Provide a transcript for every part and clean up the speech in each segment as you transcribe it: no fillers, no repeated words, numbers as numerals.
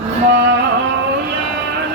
مولانا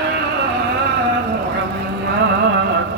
محمد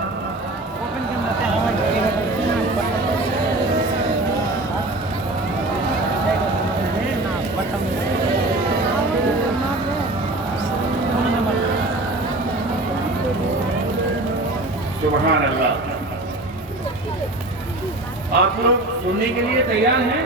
سبحان اللہ. آپ لوگ سننے کے لیے تیار ہیں؟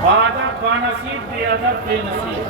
بادب بانصیب بے ادب بے نصیب.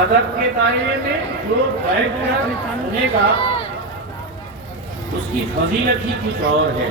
ادب کے دائرے میں جو بیٹھ کر سنے گا اس کی فضیلت ہی کچھ اور ہے.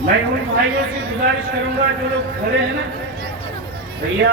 میں ان بھائیوں سے گزارش کروں گا جو لوگ کھڑے ہیں نا، بھیا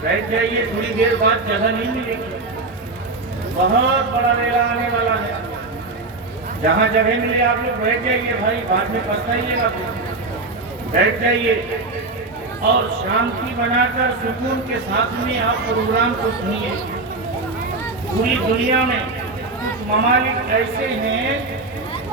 بیٹھ جائیے، تھوڑی دیر بعد جگہ نہیں ملے گی. بہت بڑا ریلا آنے والا ہے. جہاں جگہ ملے آپ لوگ بیٹھ جائیے بھائی، بعد میں پچھتائیے گا. بیٹھ جائیے اور شانتی بنا کر سکون کے ساتھ میں آپ پروگرام کو سنیے. پوری دنیا میں کچھ ممالک ایسے ہیں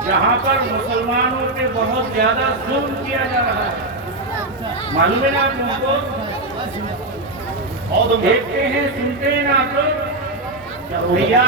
جہاں پر مسلمانوں پہ بہت زیادہ ظلم کیا جا رہا ہے. معلوم ہے نا آپ لوگوں کو؟ دیکھتے ہیں، سنتے ہیں نا آپ لوگ. بھیا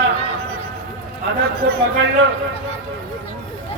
ادب کو پکڑ لو،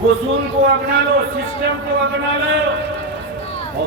اصول کو اپنا لو، سسٹم کو اپنا لو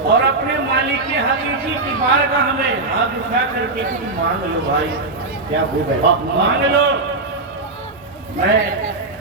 اور اپنے مالک کی حقیقی کی بارگاہ میں ہاتھ اٹھا کر کے کچھ مانگ لو. بھائی کیا مانگ لو. میں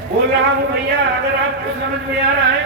بول رہا ہوں بھیا، اگر آپ کو سمجھ میں آ رہا ہے،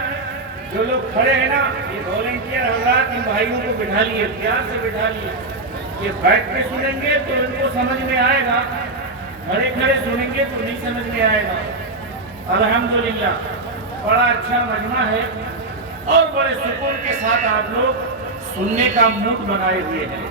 جو لوگ کھڑے ہیں نا، یہ والنٹیئر حضرات ان بھائیوں کو بٹھا لیے، پیار سے بٹھا لیے. یہ بیٹھ کے سنیں گے تو ان کو سمجھ میں آئے گا، کھڑے کھڑے سنیں گے تو نہیں سمجھ میں آئے گا. الحمدللہ بڑا اچھا مجمع ہے اور بڑے سکون کے ساتھ آپ لوگ سننے کا موڈ بنائے ہوئے ہیں.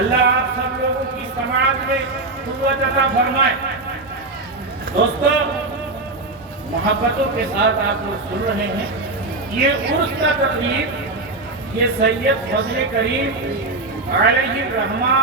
اللہ آپ سب لوگوں کی سماعت میں قوت عطا فرمائے. دوستو، محبتوں کے ساتھ آپ لوگ سن رہے ہیں. یہ عرس کا تقریب، یہ سید فضل کریم علیہ الرحمہ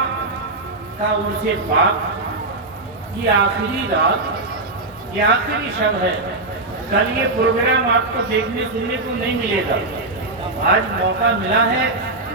کا عرس پاک کی آخری رات، یہ آخری شب ہے. کل یہ پروگرام آپ کو دیکھنے سننے کو نہیں ملے گا. آج موقع ملا ہے،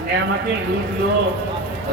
نعمتیں لوٹ لو،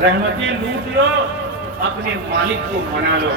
رحمتیں لوٹ لو، اپنے مالک کو منا لو.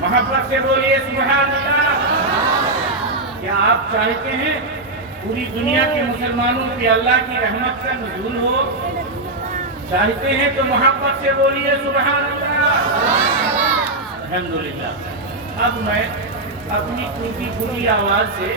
محبت سے بولیے سبحان اللہ. کیا آپ چاہتے ہیں پوری دنیا کے مسلمانوں پہ اللہ کی رحمت کا نزول ہو؟ چاہتے ہیں تو محبت سے بولیے سبحان اللہ. الحمدللہ. اب میں اپنی ٹوٹی پھوٹی آواز سے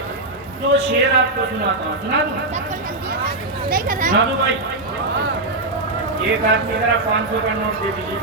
دو شعر آپ کو سناتا ہوں. سنا دوں بھائی؟ ایک آدمی ذرا 500 کا نوٹ دے دیجیے.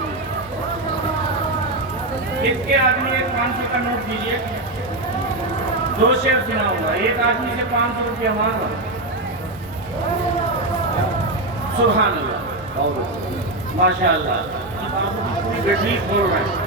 ایک کے آدمی ایک 500 کا نوٹ دیجیے. دو شعر سناؤں گا، ایک آدمی سے 500 روپیہ مانگ رہا. سبحان اللہ، ماشاء اللہ. بیٹھی کھول رہے ہیں.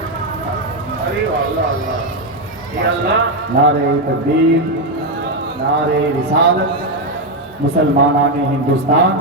ارے اللہ اللہ، اے اللہ. نعرہ تکبیر، نعرہ رسالت، مسلمانان ہندوستان.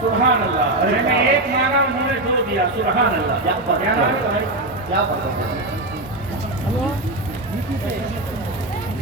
سبحان اللہ. میں نے ایک مانا، انہوں نے دو دیا. سبحان اللہ. کیا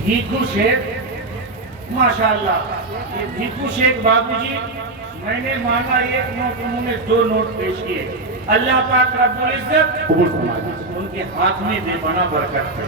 بھیکو شیخ، ماشاء اللہ. یہ بھیکو شیخ بابو جی، میں نے مانگا ایک نوٹ، انہوں نے دو نوٹ پیش کیے. اللہ پاک رب العزت ان کے ہاتھ میں بے پناہ برکت دے،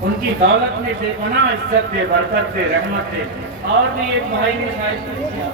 ان کی دولت میں بے پناہ عزت دے، برکت دے، رحمت دے. اور بھی ایک بھائی نے شاید کیا،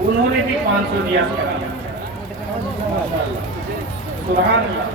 انہوں نے بھی 500 دیا. سبحان اللہ.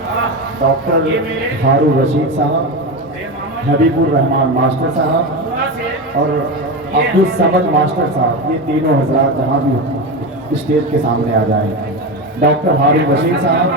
ڈاکٹر ہارون رشید صاحب، حبیب الرحمان ماسٹر صاحب اور عبدالصمد ماسٹر صاحب، یہ تینوں حضرات جہاں بھی اسٹیج کے سامنے آ جائیں. ڈاکٹر ہارون رشید صاحب،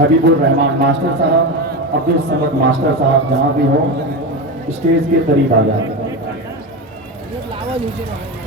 حبیب الرحمان ماسٹر صاحب، عبدالصمد ماسٹر صاحب جہاں بھی ہوں اسٹیج کے قریب آ جائیں.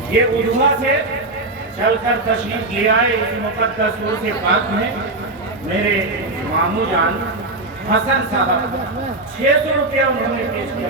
یہ اردوا سے چل کر تشریف لے آئے اس مقدس عرس پاک میں میرے ماموں جان حسن صاحب. 600 روپیہ انہوں نے پیش کیا.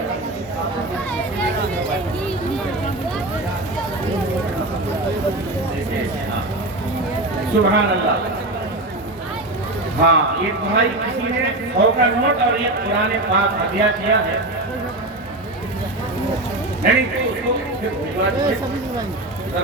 سبحان اللہ. ہاں، ایک بھائی کسی نے 100 کا نوٹ اور ایک قرآن پاک ہدیہ کیا ہے. نہیں تو اس کو بھجوا دیجیے،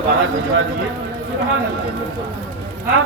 باہر بھجوا دیجیے. سبحان اللہ۔ اب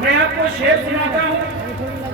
میں آپ کو شعر سناتا ہوں،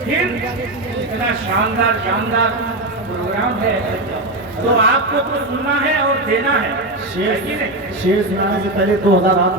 پھر اتنا شاندار پروگرام ہے تو آپ کو تو سننا ہے اور دینا ہے۔ شعر سنانے سے پہلے 2000 آپ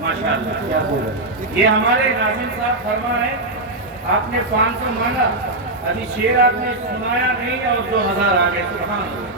ماشاء اللہ، کیا بول رہے ہیں؟ یہ ہمارے ناظم صاحب فرما ہے، آپ نے 500 مانگا، ابھی شعر آپ نے سنایا نہیں اور 2000 آگے، سبحان اللہ۔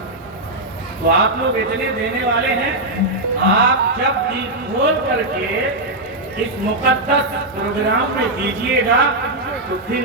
تو آپ لوگ اتنے دینے والے ہیں، آپ جب دل کھول کر کے اس مقدس پروگرام میں دیجئے گا تو پھر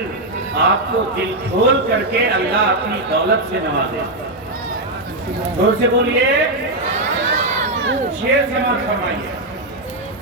آپ کو دل کھول کر کے اللہ اپنی دولت سے نوازے۔ زور سے بولیے، شعر سماعت فرمائیے۔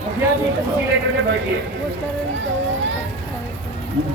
مکھیا جی کرسی لے کر کے بیٹھیے۔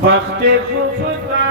بخت خفتہ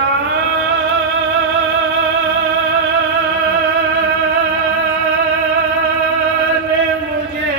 نے مجھے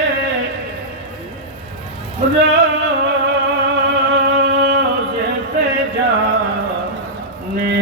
روز پہ جانے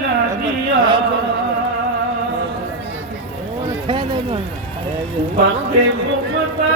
نہ دیا، بخت خفتہ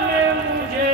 نے مجھے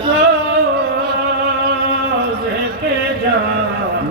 روز پہ جانے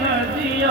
نہ دیا،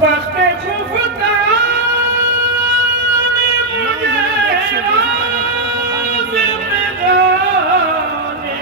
بخت خفتہ نے مجھے روز پہ جانے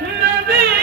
نہ دیا،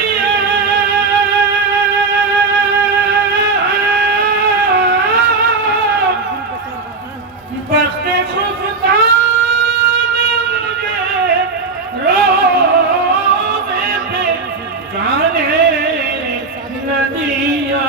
بخت خفتہ نے مجھے روز پہ جانے نہ دیا،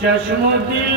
چشم دل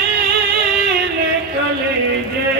سینے کلیجے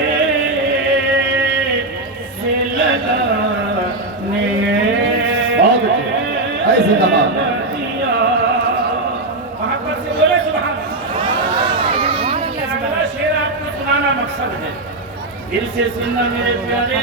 سے لگانے بہت اچھے، ایسے تمام دیا۔ وہاں پر سے بولے سبحان اللہ۔ اگلا شعر آپ کو سنانا مقصد ہے، دل سے سننا میرے پیارے،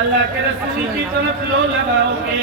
اللہ کے رسول کی طرف لو لگاؤ گے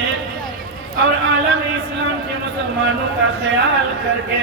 اور عالم اسلام کے مسلمانوں کا خیال کر کے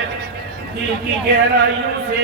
دل کی گہرائیوں سے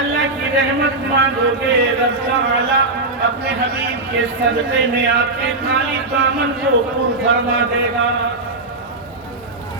اللہ کی رحمت مانگو گے، رب تعالیٰ اپنے حبیب کے صدقے میں آپ کے خالی دامن کو پر فرما دے گا۔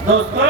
دوستو،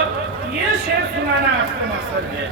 یہ شعر سنانا آپ کا مقصد ہے۔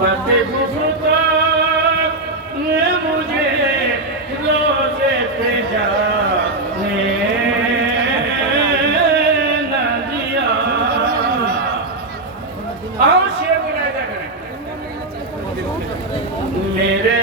بخت خفتہ نے مجھے روزے پہ جانے نہ دیا، اور شعر بنایا جا کریں، میرے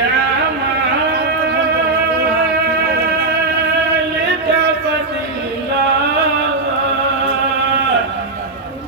اعمال کا بدلہ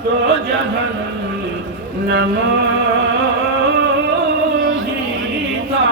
تو جہنم ہی تھا،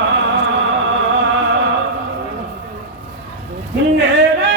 میرے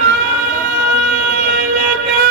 اعمال کا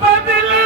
بدلہ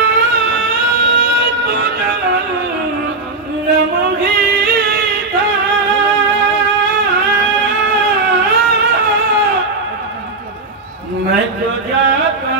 تو جہنم ہی تھا، میں تو جاتا،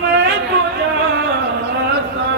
میں تو جاتا،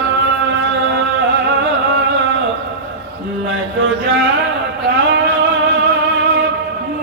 میں تو جاتا،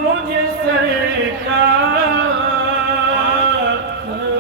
مجھے سرکار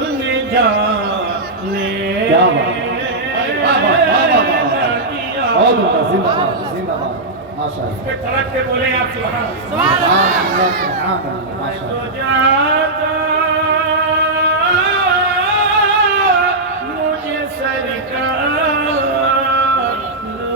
نے جانے کیا بات ہے، واہ واہ واہ واہ واہ، دیا۔ بہت اچھا، زندہ باد، زندہ باد، ماشاء اللہ، پہ تڑک کے بولے آپ سبحان اللہ۔ سبحان اللہ، سبحان اللہ، میں ماشاء تو اللہ۔ جاتا، مجھے سرکار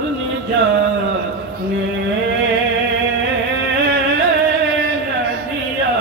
نے جانے نہ دیا،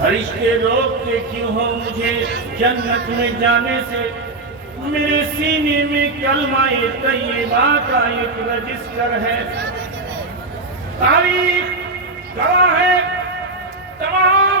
فرشتے روکتے کیوں ہو مجھے جنت میں جانے سے، میرے سینے میں کلمہ طیبہ کا ایک رجسٹر ہے، تاریخ گواہ ہے، تمام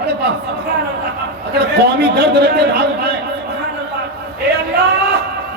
ارے واہ, اگر قومی درد رکھتے ہاتھ اٹھائیں. اے اللہ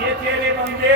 یہ تیرے بندے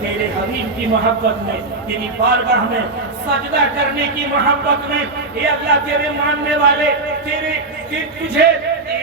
تیرے حبیب کی محبت میں, تیری بارگاہ میں سجدہ کرنے کی محبت میں, اے اللہ تیرے ماننے والے تجھے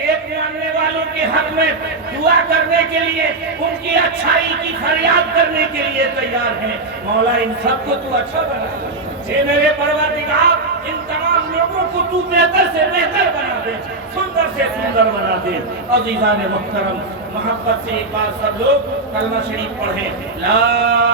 ایک ماننے والوں کے حق میں دعا کرنے کے لیے, ان کی اچھائی کی فریاد کرنے کے لیے تیار ہیں. مولا ان سب کو تو اچھا بنا دے. اے میرے پروردگار ان تمام لوگوں کو تو بہتر سے بہتر بنا دے, سندر سے سندر بنا دے. عزیزان محترم, محبت سے ایک بار سب لوگ کلمہ شریف پڑھیں, لا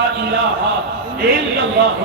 الہ الا اللہ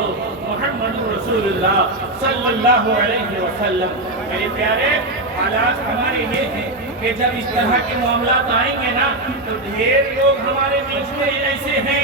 محمد رسول اللہ صلی اللہ علیہ وسلم. میرے پیارے, حالات ہمارے یہ ہیں کہ جب اس طرح کے معاملات آئیں گے نا تو ڈھیر لوگ ہمارے بیچ میں ایسے ہیں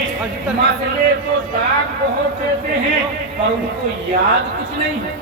مسئلے کو داغ بہت دیتے ہیں پر ان کو یاد کچھ نہیں ہے,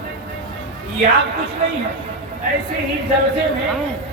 یاد کچھ نہیں ہے. ایسے ہی جلسے میں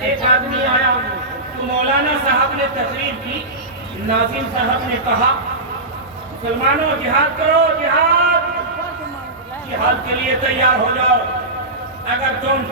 ایک آدمی آیا تو مولانا صاحب نے تقریر کی, ناظم صاحب نے کہا مسلمانوں جہاد کرو, جہاد کے لیے تیار ہو جاؤ. اگر تم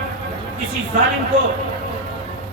کسی ظالم کو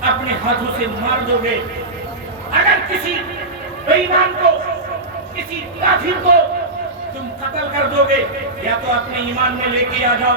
اپنے ہاتھوں سے مار دو گے, اگر کسی بے ایمان کو, کسی کافر کو تم قتل کر دو گے, یا تو اپنے ایمان میں لے کے آ جاؤ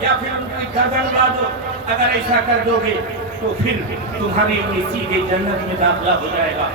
یا پھر ان کی گردن اڑا دو. اگر ایسا کر دو گے تو پھر تمہارے لیے سیدھے جنت میں داخلہ ہو جائے گا,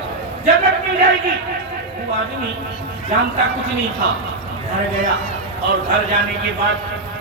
جنت مل جائے گی. وہ آدمی جانتا کچھ نہیں تھا, گھر گیا اور گھر جانے کے بعد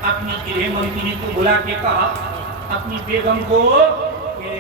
اپنی گرہ منتری کو بلا کے کہا اپنی بیگم کو کہ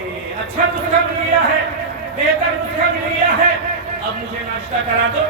اچھا نسخہ مل گیا ہے, بہتر نسخہ مل گیا ہے, اب مجھے ناشتہ کرا دو,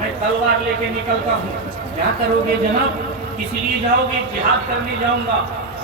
میں تلوار لے کے نکلتا ہوں. کیا کرو گے جناب؟ کس لیے جاؤ گے؟ جہاد کرنے جاؤں گا.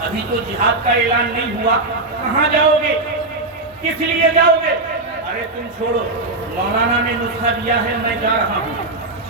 ابھی تو جہاد کا اعلان نہیں ہوا, کہاں جاؤ گے؟ کس لیے جاؤ گے؟ ارے تم چھوڑو, مولانا نے نسخہ دیا ہے, میں جا رہا ہوں,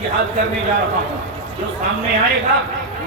جہاد کرنے جا رہا ہوں. جو سامنے آئے گا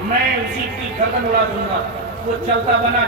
میں اسی کی گردن اڑا دوں گا. وہ چلتا بنا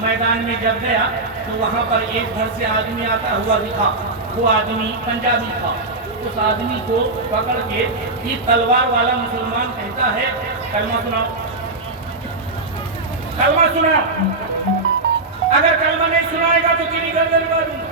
میدان میں جب گیا تو وہاں پر ایک گھر سے آدمی آتا ہوا دکھا. وہ آدمی پنجابی تھا. اس آدمی کو پکڑ کے یہ تلوار والا مسلمان کہتا ہے کلمہ سناؤ, کلمہ سنا. اگر کلمہ نہیں سنائے گا تو تیری گردن اڑا دوں گا.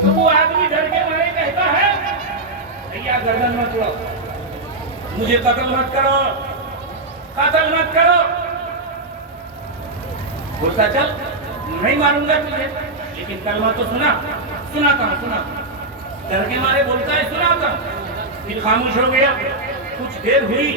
تو وہ آدمی ڈر کے مارے کہتا ہے بھیا گردن مت اڑاؤ, مجھے قتل مت کرو, قتل مت کرو. بولتا چل نہیں ماروں گا تجھے, لیکن کلمہ تو سناتا ہوں. ڈر کے مارے بولتا ہے سناتا ہوں. پھر خاموش ہو گیا. کچھ دیر ہوئی,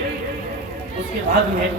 اس کے بعد میں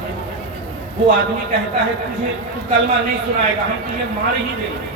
وہ آدمی کہتا ہے تجھے تو کلمہ نہیں سنائے گا, ہم تجھے مار ہی دیں گے.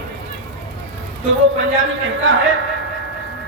تو وہ پنجابی کہتا ہے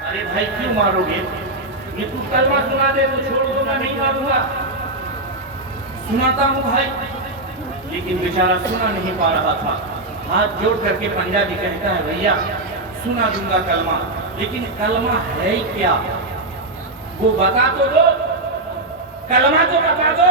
ارے بھائی کیوں مارو گے, یہ تو کلمہ سنا دے تو چھوڑ دو, میں نہیں ماروں گا. سناتا ہوں بھائی. لیکن بیچارہ سنا نہیں پا رہا تھا. ہاتھ جوڑ کر کے پنجابی کہتا ہے بھیا سنا دوں گا کلمہ, لیکن کلمہ ہے کیا وہ بتا تو دو, کلمہ تو بتا دو.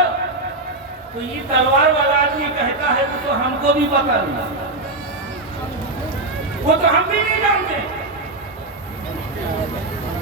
تو یہ تلوار والا آدمی کہتا ہے وہ تو ہم کو بھی پتا نہیں, وہ تو ہم بھی نہیں جانتے.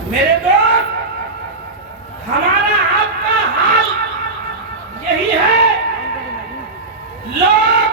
میرے دوست, ہمارا آپ کا حال یہی ہے. لوگ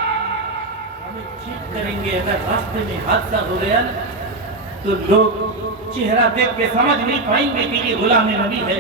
ہمیں چیٹ کریں گے. اگر راستے میں حادثہ ہو گیا تو لوگ چہرہ دیکھ کے سمجھ نہیں پائیں گے کہ یہ غلام نبی ہے.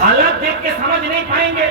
حالات دیکھ کے سمجھ نہیں پائیں گے.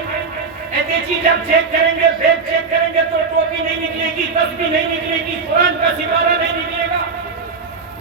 ایتیچی جب چیک کریں گے, بیگ چیک کریں گے تو ٹوپی نہیں نکلے گی, تسبیح نہیں نکلے گی, قرآن کا سپارہ نہیں نکلے گا.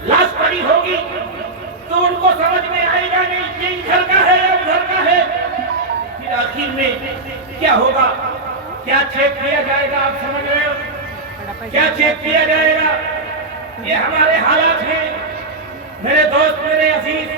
لاش پڑی ہوگی تو ان کو سمجھ میں آئے گا نہیں یہ ادھر کا ہے یا ادھر کا ہے. پھر آخر میں کیا ہوگا؟ کیا چیک کیا جائے گا؟ آپ سمجھ رہے ہو کیا چیک کیا جائے گا؟ یہ ہمارے حالات ہیں. میرے دوست, میرے عزیز,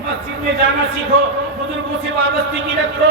مسجد میں جانا سیکھو, بزرگوں سے وابستگی رکھو,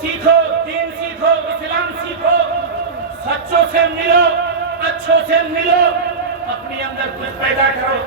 سیکھو, دین سیکھو, اسلام سیکھو, سچوں سے ملو, اچھوں سے ملو, اپنے اندر کچھ پیدا کرو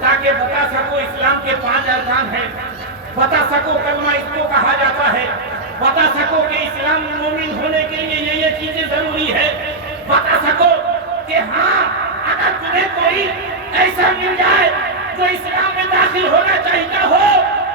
تاکہ بتا سکو اسلام کے 5 ارکان ہیں, بتا سکو کلمہ اس کو کہا جاتا ہے, بتا سکو کہ اسلام میں مومن ہونے کے لیے یہ چیزیں ضروری ہے, بتا سکو کہ ہاں اگر تمہیں کوئی ایسا مل جائے جو اسلام میں داخل ہونا چاہتا ہو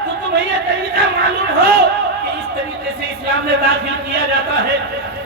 تو تمہیں یہ طریقہ معلوم ہو کہ اس طریقے سے اسلام میں داخل کیا جاتا ہے.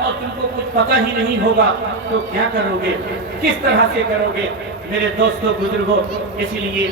اور تم کو کچھ پتہ ہی نہیں ہوگا تو کیا کرو گے, کس طرح سے کرو گے؟ میرے دوستوں بزرگوں, اس لیے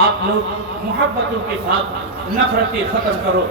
آپ لوگ محبتوں کے ساتھ نفرتیں ختم کرو,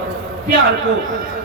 پیار کو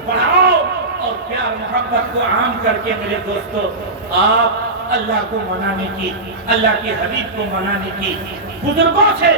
بڑھاؤ اور پیار محبت کو عام کر کے میرے دوستوں آپ اللہ کو منانے کی, اللہ کے حبیب کو منانے کی, بزرگوں سے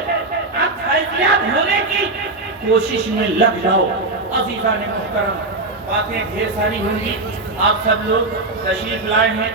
آپ فیضیات ہونے کی کوشش میں لگ جاؤ. عزیزان محترم, باتیں ڈھیر ساری ہوں گی, آپ سب لوگ تشریف لائے ہیں,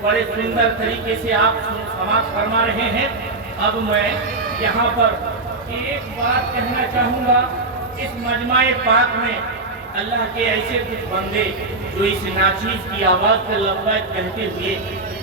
بڑے سندر طریقے سے آپ سماعت فرما رہے ہیں. اب میں یہاں پر ایک بات کہنا چاہوں گا, اس مجمع پاک میں اللہ کے ایسے کچھ بندے جو اس ناچیز کی آواز سے لبیک کہتے ہوئے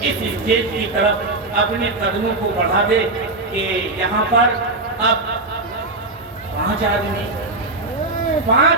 اس اسٹیج کی طرف اپنے قدموں کو بڑھا دے کہ یہاں پر اب 5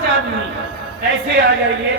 آدمی ایسے آ جائیے,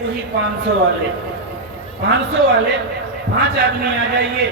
وہی 500 والے 5 آدمی آ جائیے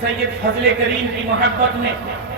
سید فضل کریم کی محبت میں,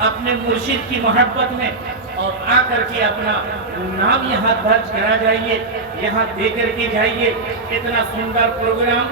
اپنے مرشد کی محبت میں, اور آ کر کے اپنا نام یہاں درج کرا جائیے, یہاں دے کر کے جائیے. اتنا سندر پروگرام,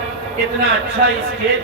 اتنا اچھا اسٹیج,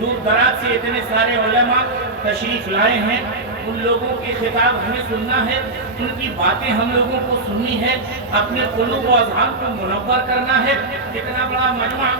دور دراز سے اتنے سارے علماء تشریف لائے ہیں, ان لوگوں کے خطاب ہمیں سننا ہے, ان کی باتیں ہم لوگوں کو سننی ہے, اپنے قلوب و اذہان کو منور کرنا ہے. اتنا بڑا مجمع,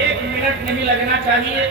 1 منٹ نہیں لگنا چاہیے.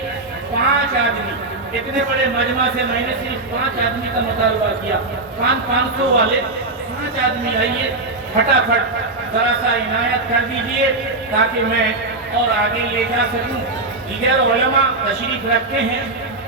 5 آدمی, اتنے بڑے مجمع سے میں نے صرف 5 آدمی کا مطالبہ کیا. 500 والے 5 آدمی آئیے, پھٹافٹ ذرا سا عنایت کر دیجئے تاکہ میں اور آگے لے جا سکوں. دیگر علماء تشریف رکھتے ہیں,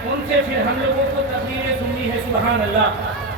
ان سے پھر ہم لوگوں کو تقریریں سننی ہے. سبحان اللہ,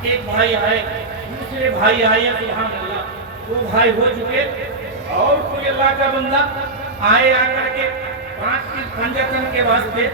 ایک بھائی آئے, دوسرے بھائی آئے, سبحان اللہ, 2 بھائی ہو چکے, اور کوئی اللہ کا بندہ آئے, آ کر کے 5 کی پنجتن کے واسطے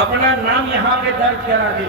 اپنا نام یہاں پہ درج کرا دے.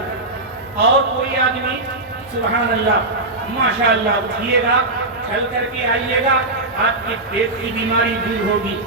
اور کوئی آدمی سبحان اللہ ماشاءاللہ اٹھیے گا, چل کر کے آئیے گا, آپ کے پیٹ کی بیماری دور ہوگی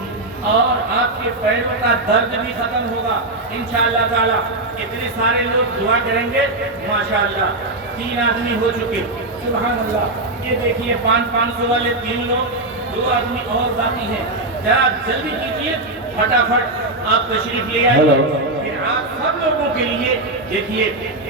اور آپ کے پیروں کا درد بھی ختم ہوگا انشاءاللہ تعالی. اتنے سارے لوگ دعا کریں گے. ماشاءاللہ 3 آدمی ہو چکے, سبحان اللہ. یہ دیکھیے 500 والے 3 لوگ, 2 آدمی اور باقی ہیں. ذرا جلدی کیجیے, پھٹافٹ آپ تشریف لے آئیے. پھر آپ سب لوگوں کے لیے دیکھیے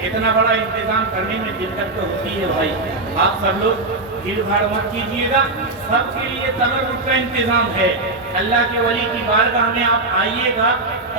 اتنا بڑا انتظام کرنے میں دقت تو ہوتی ہے بھائی. آپ سب لوگ بھیڑ بھاڑ مت کیجیے گا, سب کے لیے تبرک کا انتظام ہے. اللہ کے ولی کی بارگاہ میں آپ آئیے گا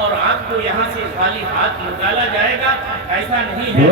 اور آپ کو یہاں سے خالی ہاتھ نکالا جائے گا, ایسا نہیں ہے.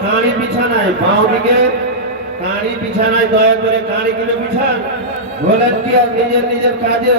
কাড়ি বিছানায় পাও দিকে কাড়ি বিছানায় দয়া করে কাড়িগুলো বিছান. ভলান্টিয়ার নিজের নিজের কাজে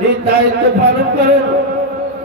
নিজ দায়িত্ব পালন করুন.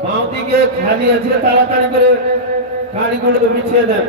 পাও দিকে খালি আছে তাড়াতাড়ি করে কাড়িগুলো বিছিয়ে দেন.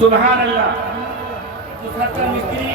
سبحان اللہ. مسطر مستری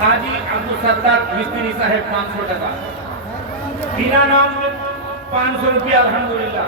حاجی عبد الستار مستری صاحب 500 ٹکا, بنا نام 500 روپیہ الحمدللہ.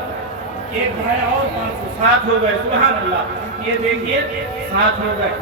ایک بھائی اور 500, 7 ہو گئے. سبحان اللہ. یہ دیکھیے 7 ہو گئے.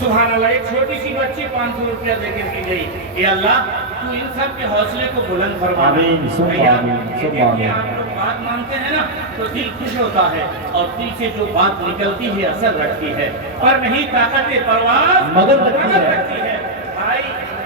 سبحان اللہ. ایک چھوٹی سی بچی 500 روپیہ دے کر کے گئی. اے اللہ تو ان سب کے حوصلے کو بلند فرما. آمین. آپ لوگ بات مانتے ہیں نا تو دل خوش ہوتا ہے, اور دل سے جو بات نکلتی ہے اثر رکھتی ہے, اور نہیں طاقت پرواز مدد رکھتی ہے. بھائی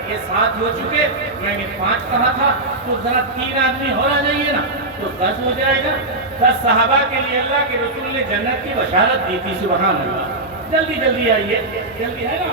یہ 7 ہو چکے, میں نے 5 کہا تھا, تو ذرا 3 آدمی ہو رہا جائیے نا تو 10 ہو جائے گا. 10 صحابہ کے لیے اللہ کے رسول نے جنت کی بشارت دی تھی. سبحان اللہ. جلدی جلدی آئیے, جلدی ہے نا.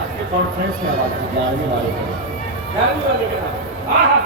آج کے کانفرنس میں آواز 11ویں والے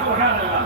سبحان اللہ.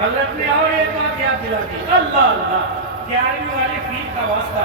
حضرت نے اور ایک بات یاد دلا دی. اللہ اللہ, 11ویں والے پیر کا واسطہ.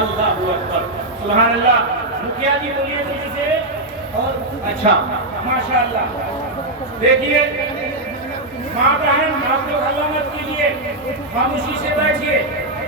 اللہ اکبر. سبحان اللہ. مکھیا جی بولیے کسی سے. اور اچھا ماشاءاللہ. دیکھیے ماں بہن, آپ لوگ ہلہ مت کیجیے, خاموشی سے بیٹھیے.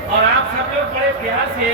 اور آپ سب لوگ بڑے پیار سے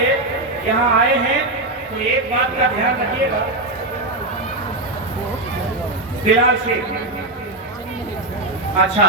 یہاں آئے ہیں تو ایک بات کا دھیان رکھیے گا. بلال شیخ, اچھا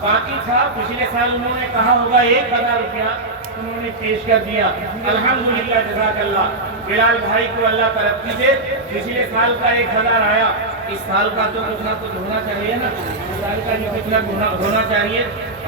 باقی تھا پچھلے سال انہوں نے کہا ہوگا 1000 روپیہ انہوں نے پیش کر دیا. الحمدللہ جزاک اللہ. بلال بھائی کو اللہ ترقی دے. پچھلے سال کا 1000 آیا, اس سال کا تو کچھ نہ کچھ ہونا چاہیے نا, اس سال کا جو کچھ نہ ہونا چاہیے.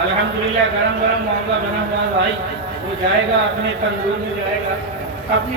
الحمدللہ گرم گرم معاملہ بنا ہوا ہے بھائی. وہ جائے گا اپنے تندور میں, جائے گا اپنی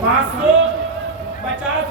550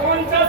50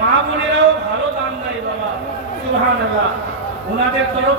মা বোনেরাও ভালো দান দেয় বাবা, সুবহানাল্লাহ। ওনাদের তরফ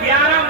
11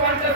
50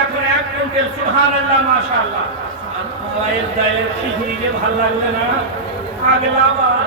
এখন 1 কুইন্টাল, সুবহানাল্লাহ, মাশাআল্লাহ। আল্লাহর দয়ায় ঠিক নিয়ে ভালো লাগলো না, আগলা বার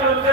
চলবে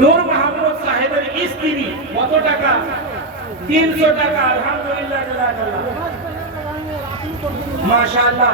নূর মাহমুদ সাহেবের স্ত্রী কত টাকা? 300 টাকা। আলহামদুলিল্লাহ, জাযাকাল্লাহ, মাশাআল্লাহ।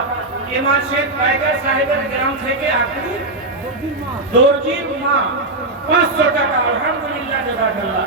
ইমাম শেখ টাইগার সাহেবের গ্রাম থেকে আপনি দর্জির মা 500 টাকা। আলহামদুলিল্লাহ, জাযাকাল্লাহ।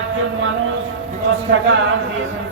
একজন মানুষ 10 টাকা দিয়েছেন।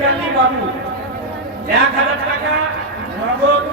জলদি বাবু 1000 টাকা নগদ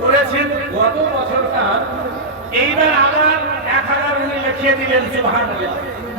করেছেন গত বছরকার, এইবার আবার 1000 উনি লিখে দিলেন। সুবহানাল্লাহ,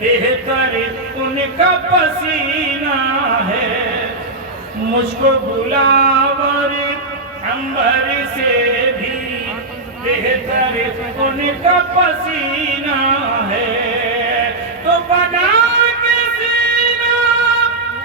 بہتر ان کا پسینہ ہے، مجھ کو گلاب عنبر سے بھی بہتر ان کا پسینہ ہے، تو بنا کے سینہ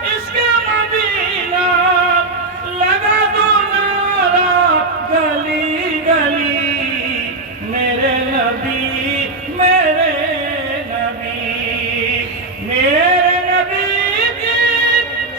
عشق مدینہ لگا دو نعرہ گلی گلی، میرے نبی میرے نبی، میرے نبی کی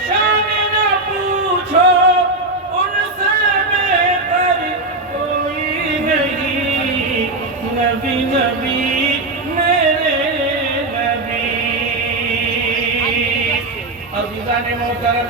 شان نہ پوچھو، ان سے بہتر کوئی نہیں، نبی نبی میرے نبی۔ عزیزان محترم،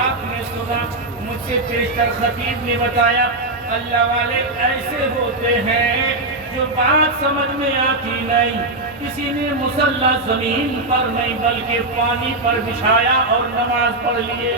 آپ نے سنا مجھ سے پیشتر خطیب نے بتایا، اللہ والے ایسے ہوتے ہیں جو بات سمجھ میں آتی نہیں، کسی نے مصلی زمین پر نہیں بلکہ پانی پر بچھایا اور نماز پڑھ لیے،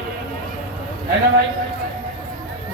ہے نا بھائی؟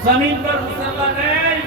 زمین پر مصلی نہیں،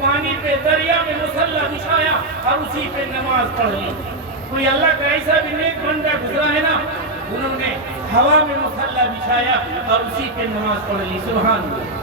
پانی پہ دریا میں مصلی بچھایا اور اسی پہ نماز پڑھ لی۔ کوئی اللہ کا ایسا بھی نیک بندہ گزرا ہے نا، انہوں نے ہوا میں مصلی بچھایا اور اسی پہ نماز پڑھ لی، سبحان اللہ۔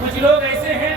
کچھ لوگ ایسے ہیں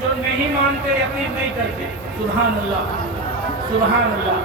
جو نہیں مانتے، یقین نہیں کرتے، سبحان اللہ سبحان اللہ۔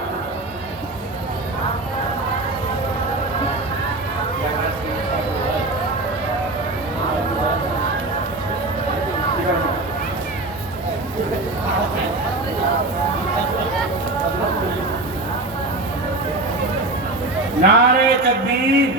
نعرہ تکبیر،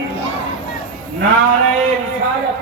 نعرہ رسالت،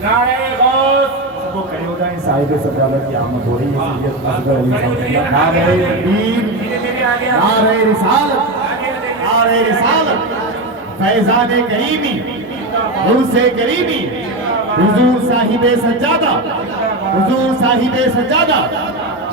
نعرہ غوث، وہ کھڑے ہو جائیں، صاحب سجادت کی آمد ہو رہی ہے، سید اصغر علی صاحب، نعرہ تکبیر، نعرہ رسالت، نعرہ رسالت، فیضان کریمی، عرس کریمی، حضور صاحب سجادہ، حضور صاحب سجادہ،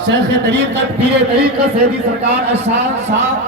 شیخ طریقت، پیر طریقت، سیدی سرکار اشار شاہ